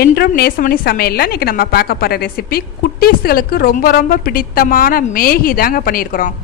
என்றும் நேசமணி சமையலில் இன்றைக்கி நம்ம பார்க்க போகிற ரெசிபி குட்டீஸ்களுக்கு ரொம்ப ரொம்ப பிடித்தமான மேகி தாங்க பண்ணியிருக்கிறோம்.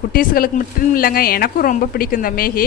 குட்டீஸ்களுக்கு மட்டும் இல்லைங்க, எனக்கும் ரொம்ப பிடிக்கும் இந்த மேகி.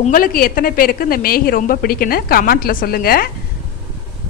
உங்களுக்கு எத்தனை பேருக்கு இந்த மேகி ரொம்ப பிடிக்குன்னு கமெண்ட்டில் சொல்லுங்கள்.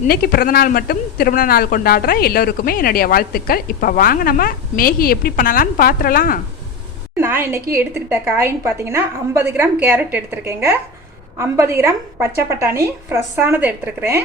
இன்றைக்கி பிறந்தநாள் மட்டும் திருமண நாள் கொண்டாடுற எல்லோருக்குமே என்னுடைய வாழ்த்துக்கள். இப்போ வாங்க நம்ம மேகி எப்படி பண்ணலான்னு பார்த்துடலாம். நான் இன்றைக்கி எடுத்துக்கிட்ட காயின்னு பார்த்தீங்கன்னா 50 கிராம் கேரட் எடுத்துருக்கேங்க, 50 கிராம் பச்சை பட்டாணி ஃப்ரெஷ்ஷானது எடுத்துருக்கிறேன்,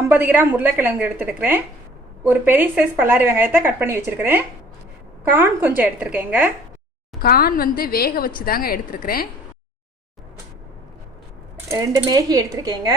50 கிராம் உருளைக்கிழங்கு எடுத்துருக்கிறேன், ஒரு பெரிய சைஸ் பல்லாரி வெங்காயத்தை கட் பண்ணி வச்சுருக்கிறேன், கார்ன் கொஞ்சம் எடுத்துருக்கேங்க. கார்ன் வேக வச்சு தாங்க எடுத்துருக்கிறேன். 2 மேகி எடுத்துருக்கேங்க.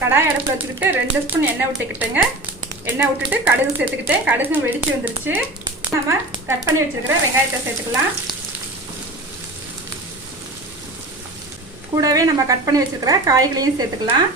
கடாய் அடுப்பில் வச்சுக்கிட்டு 2 ஸ்பூன் எண்ணெய் விட்டுக்கிட்டேங்க. எண்ணெய் விட்டுட்டு கடுகு சேர்த்துக்கிட்டேன். கடுகு வெடிச்சு வந்துருச்சு. நம்ம கட் பண்ணி வச்சுருக்கிற வெங்காயத்தை சேர்த்துக்கலாம். கூடவே நம்ம கட் பண்ணி வச்சுருக்கிற காய்களையும் சேர்த்துக்கலாம்.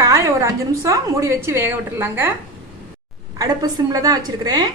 காயை ஒரு 5 நிமிஷம் மூடி வச்சு வேக விட்டுடலாங்க. அடுப்பு சிம்மில் தான் வச்சுருக்கிறேன்.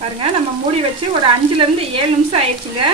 பாருங்க, நம்ம மூடி வச்சு ஒரு 5லேருந்து 7 நிமிஷம் ஆயிடுச்சுங்க.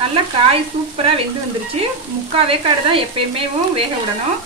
நல்லா காய் சூப்பராக வெந்து வந்துருச்சு. 3/4 வேக்காடு தான் எப்பயுமே வேக விடணும்.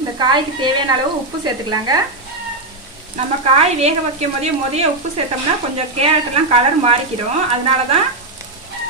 இந்த காய்க்கு தேவையான அளவு உப்பு சேர்த்துக்கலாங்க. நம்ம காய் வேக வைக்கும் போதே உப்பு சேர்த்தோம்னா கொஞ்சம் கேரட்டெல்லாம் கலர் மாறிக்கிடும். அதனால தான்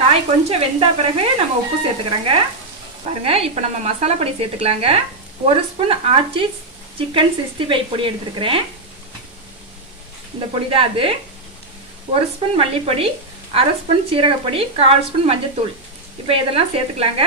காய் கொஞ்சம் வெந்த பிறகு நம்ம உப்பு சேர்த்துக்கிறோங்க. பாருங்கள், இப்போ நம்ம மசாலா பொடி சேர்த்துக்கலாங்க. 1 ஸ்பூன் ஆச்சி சிக்கன் 65 பொடி எடுத்துருக்கிறேன். இந்த பொடி தான் அது. 1 ஸ்பூன் மல்லிப்பொடி, 1/2 ஸ்பூன் சீரகப்பொடி, 1/4 ஸ்பூன் மஞ்சத்தூள். இப்போ இதெல்லாம் சேர்த்துக்கலாங்க.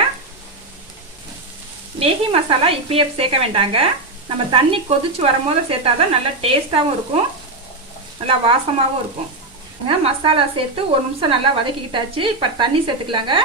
மேகி மசாலா இப்பயே சேர்க்க வேண்டாங்க. நம்ம தண்ணி கொதிச்சு வரும்போது சேர்த்தா தான் நல்லா டேஸ்ட்டாகவும் இருக்கும், நல்லா வாசமாகவும் இருக்கும். மசாலா சேர்த்து 1 நிமிஷம் நல்லா வதக்கிக்கிட்டாச்சு. இப்போ தண்ணி சேர்த்துக்கலாங்க.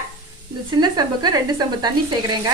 இந்த சின்ன செம்புக்கு 2 செம்பு தண்ணி சேர்க்குறேங்க.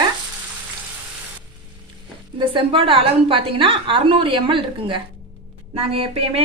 இந்த செம்போட அளவுன்னு பார்த்தீங்கன்னா 600 ml இருக்குங்க. நாங்கள் எப்பயுமே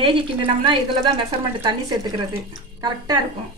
மேகி கிண்டினோம்னா இதில் தான் மெஷர்மெண்ட் தண்ணி சேர்த்துக்கிறது கரெக்டாக இருக்கும்.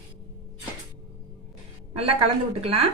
நல்லா கலந்து விட்டுக்கலாம்.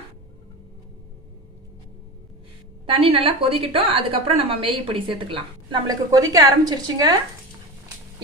தண்ணி நல்லா கொதிக்கட்டும். அதுக்கப்புறம் நம்ம மேகி பொடி சேர்த்துக்கலாம். நம்மளுக்கு கொதிக்க ஆரம்பிச்சிருச்சுங்க.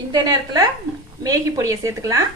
இந்த நேரத்தில் மேகி பொடியை சேர்த்துக்கலாம்.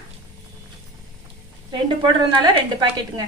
2 போடுறதுனால 2 பாக்கெட்டுங்க.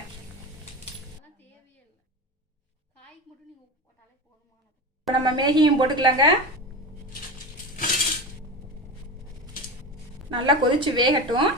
இப்போ நம்ம மேகியும் போட்டுக்கலாங்க. நல்லா கொதிச்சு வேகட்டும்.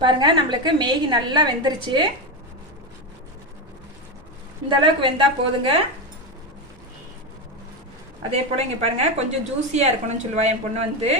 பாருங்க, நம்மளுக்கு மேகி நல்லா வெந்துருச்சு. இந்த அளவுக்கு வெந்தா போதுங்க. அதே போல இங்கே பாருங்க, கொஞ்சம் ஜூஸியாக இருக்கணும்னு சொல்லுவா என் பொண்ணு.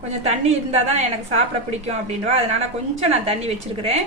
கொஞ்சம் தண்ணி இருந்தால் தான் எனக்கு சாப்பிட பிடிக்கும் அப்படின்வா. அதனால கொஞ்சம் நான் தண்ணி வச்சிருக்கிறேன்.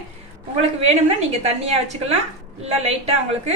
உங்களுக்கு வேணும்னா நீங்கள் தண்ணியாக வச்சுக்கலாம், இல்லை லைட்டாக உங்களுக்கு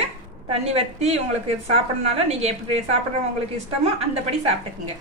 தண்ணி வற்றி உங்களுக்கு சாப்பிட்றதுனால நீங்கள் எப்படி சாப்பிட்ற உங்களுக்கு இஷ்டமோ அந்தபடி சாப்பிட்டுக்குங்க.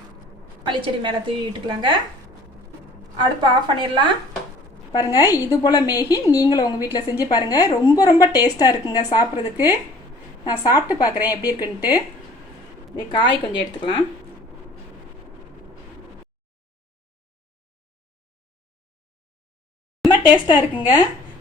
மல்லிச்செடி மேலே தூவி விட்டுக்கலாங்க. அடுப்பு ஆஃப் பண்ணிடலாம். பாருங்கள், இது போல் மேகி நீங்களும் உங்கள் வீட்டில் செஞ்சு பாருங்கள். ரொம்ப ரொம்ப டேஸ்ட்டாக இருக்குங்க சாப்பிட்றதுக்கு. நான் சாப்பிட்டு பார்க்குறேன் எப்படி இருக்குன்ட்டு. காய் கொஞ்சம் எடுத்துக்கலாம். ரொம்ப டேஸ்ட்டாக இருக்குங்க.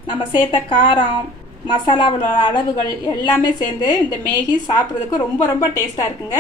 நம்ம சேர்த்த காரம், மசாலாவோட அளவுகள் எல்லாமே சேர்ந்து இந்த மேகி சாப்பிட்றதுக்கு ரொம்ப ரொம்ப டேஸ்ட்டாக இருக்குங்க.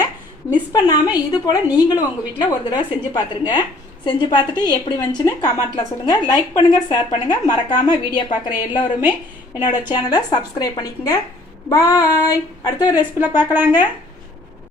மிஸ் பண்ணாமல் இது போல் நீங்களும் உங்கள் வீட்டில் ஒரு தடவை செஞ்சு பார்த்துருங்க. செஞ்சு பார்த்துட்டு எப்படி வந்துச்சுன்னு கமெண்ட்டில் சொல்லுங்கள். லைக் பண்ணுங்கள், ஷேர் பண்ணுங்கள். மறக்காமல் வீடியோ பார்க்குற எல்லோருமே என்னோடய சேனலை சப்ஸ்கிரைப் பண்ணிக்கோங்க. பாய். அடுத்த ஒரு ரெசிபியில் பார்க்கலாங்க.